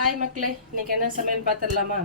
Hi மக்களே, இன்னைக்கு என்ன சமையல் பார்த்துடலாமா?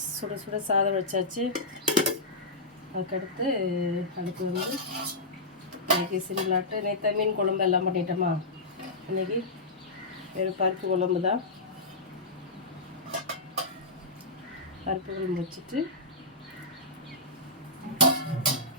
சுட சுட சாதம் வச்சாச்சு. அதுக்கடுத்து அடுத்து இன்னைக்கு சிம்பிளாட்டு நேற்று மீன் குழம்பு எல்லாம் பண்ணிட்டோமா. இன்னைக்கு வெறும் பருப்பு குழம்பு தான். பருப்பு குழம்பு வச்சுட்டு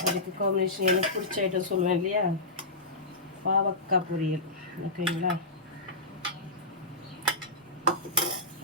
அதுக்கு காம்பினேஷன் எனக்கு பிடிச்ச ஐட்டம் சொல்லுவேன் இல்லையா, பாவக்காய் பொரியல். ஓகேங்களா.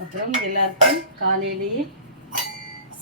அப்புறம் எல்லாருக்கும் காலையிலேயே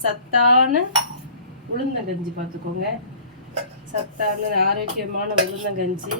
சத்தான உளுந்தங்கஞ்சி பார்த்துக்கோங்க. சத்தான ஆரோக்கியமான உளுந்தங்கஞ்சி.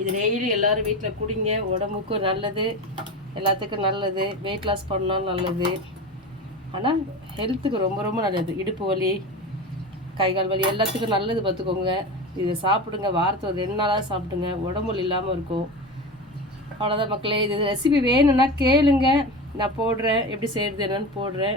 இது டெய்லி எல்லோரும் வீட்டில் குடிங்க. உடம்புக்கும் நல்லது, எல்லாத்துக்கும் நல்லது. வெயிட் லாஸ் பண்ணாலும் நல்லது. ஆனால் ஹெல்த்துக்கு ரொம்ப ரொம்ப நல்லது. இடுப்பு வலி, கை கால் வலி எல்லாத்துக்கும் நல்லது பார்த்துக்கோங்க. இதை சாப்பிடுங்க. வாரத்தில் 2 நாளாக சாப்பிடுங்க. உடம்புல இல்லாமல் இருக்கும். அவ்வளோதான் மக்களே. இது ரெசிபி வேணும்னா கேளுங்க, நான் போடுறேன். எப்படி செய்கிறது என்னன்னு போடுறேன்.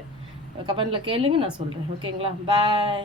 கமெண்டில் கேளுங்க, நான் சொல்கிறேன். ஓகேங்களா. பாய்.